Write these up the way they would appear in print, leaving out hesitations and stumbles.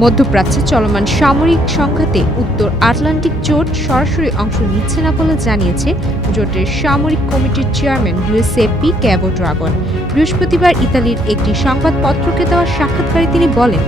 মধ্যপ্রাচ্যে চলমান সামরিক সংঘাতে উত্তর আটলান্টিক জোট সরাসরি অংশ নিচ্ছে না বলে জানিয়েছে জোটের সামরিক কমিটির চেয়ারম্যান giuseppe ক্যাভো-ড্রাগন। বৃহস্পতিবার ইতালির একটি সংবাদপত্রকে দেওয়া সাক্ষাৎকারে তিনি বলেন,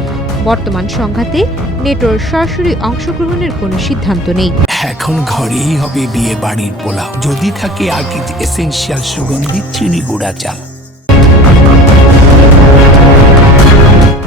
বর্তমান সংঘাতে নেটোর সরাসরি অংশগ্রহণের কোনো সিদ্ধান্ত নেই। এখন ঘরেই হবে বিয়ে বাড়ির পোলাও, যদি থাকে আকিজ এসেনশিয়াল সুগন্ধি চিনি গুঁড়া চাল।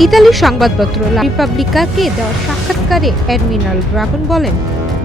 ইতালির সংবাদপত্র লা রিপাবলিকাকে দেওয়া সাক্ষাৎকারে অ্যাডমিরাল ড্রাগন বলেন,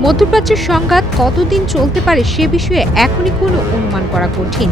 মধ্যপ্রাচ্যের সংঘাত কতদিন চলতে পারে সে বিষয়ে এখনই কোনো অনুমান করা কঠিন।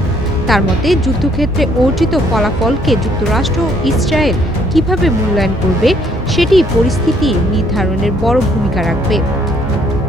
তার মতে, যুদ্ধক্ষেত্রে অর্জিত ফলাফলকে যুক্তরাষ্ট্র ও ইসরায়েল কিভাবে মূল্যায়ন করবে সেটি পরিস্থিতি নির্ধারণের বড় ভূমিকা রাখবে।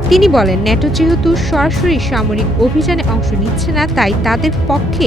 তিনি বলেন, ন্যাটো যেহেতু সরাসরি সামরিক অভিযানে অংশ নিচ্ছে না, তাই তাদের পক্ষে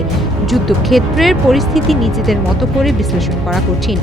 যুদ্ধক্ষেত্রের পরিস্থিতি নিজেদের মতো করে বিশ্লেষণ করা কঠিন।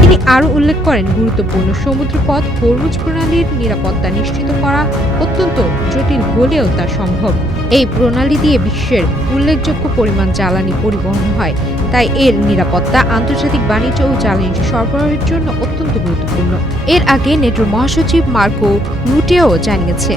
তিনি আরও উল্লেখ করেন, গুরুত্বপূর্ণ সমুদ্রপথ হরমুজ প্রণালীর নিরাপত্তা নিশ্চিত করা অত্যন্ত জটিল হলেও তা সম্ভব। এই প্রণালী দিয়ে বিশ্বের উল্লেখযোগ্য পরিমাণ জ্বালানি পরিবহন হয়, তাই এর নিরাপত্তা আন্তর্জাতিক বাণিজ্য ও জ্বালানি সরবরাহের জন্য অত্যন্ত গুরুত্বপূর্ণ। এর আগে নেটোর মহাসচিব মার্কো রুটেও জানিয়েছে,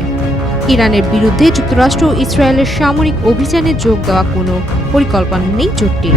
ইরানের বিরুদ্ধে যুক্তরাষ্ট্র ও ইসরায়েলের সামরিক অভিযানে যোগ দেওয়া কোনো পরিকল্পনা নেই জোটটির।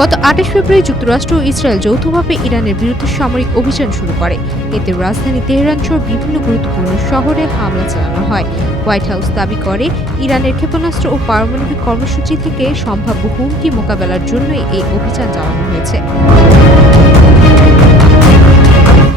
গত ২৮ ফেব্রুয়ারি যুক্তরাষ্ট্র ও ইসরায়েল যৌথভাবে ইরানের বিরুদ্ধে সামরিক অভিযান শুরু করে। এতে রাজধানী তেহরান সহ বিভিন্ন গুরুত্বপূর্ণ শহরে হামলা চালানো হয়। হোয়াইট হাউস দাবি করে, ইরানের ক্ষেপণাস্ত্র ও পারমাণবিক কর্মসূচি থেকে সম্ভাব্য হুমকি মোকাবেলার জন্যই এই অভিযান চালানো হয়েছে।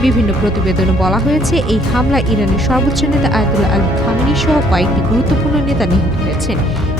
বিভিন্ন প্রতিবেদনে বলা হয়েছে, এই হামলায় ইরানের সর্বোচ্চ নেতা আয়াতুল্লাহ আলী খামেনি সহ কয়েকটি গুরুত্বপূর্ণ নেতা নিহত হয়েছেন।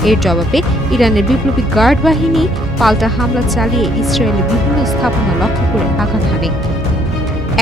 এর জবাবে ইরানের বিপ্লবী গার্ড বাহিনী পাল্টা হামলা চালিয়ে ইসরায়েলের বিভিন্ন স্থাপনা লক্ষ্য করে আঘাত হানে।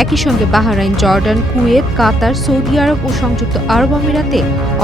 একই সঙ্গে বাহরাইন, জর্ডান, কুয়েত, কাতার, সৌদি আরব ও সংযুক্ত আরব আমিরাতে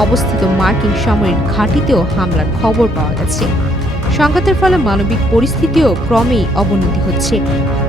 অবস্থিত মার্কিন সামরিক ঘাঁটিতেও হামলার খবর পাওয়া গেছে। সংঘাতের ফলে মানবিক পরিস্থিতিও ক্রমেই অবনতি হচ্ছে।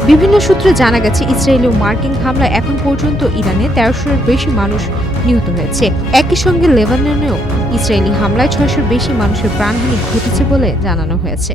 বিভিন্ন সূত্রে জানা গেছে, ইসরায়েলি ও মার্কিন হামলায় এখন পর্যন্ত ইরানে ১৩০০-এর বেশি মানুষ নিহত হয়েছে। একই সঙ্গে লেবাননেও ইসরায়েলি হামলায় ৬০০-এর বেশি মানুষের প্রাণহানি ঘটেছে বলে জানানো হয়েছে।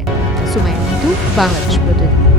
সুমাইয়া মিতু, বাংলাদেশ প্রতিদিন।